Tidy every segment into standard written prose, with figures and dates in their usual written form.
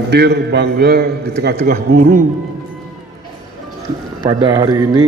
hadir bangga di tengah-tengah guru. Pada hari ini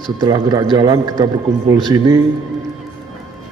setelah gerak jalan kita berkumpul sini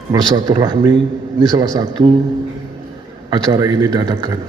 bersilaturahmi. Ini salah satu acara ini diadakan.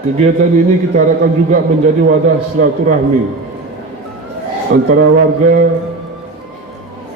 Kegiatan ini kita harapkan juga menjadi wadah silaturahmi antara warga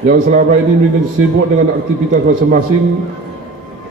yang selama ini mungkin sibuk dengan aktivitas masing-masing,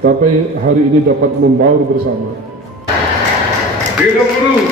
tapi hari ini dapat membaur bersama. Hidup guru!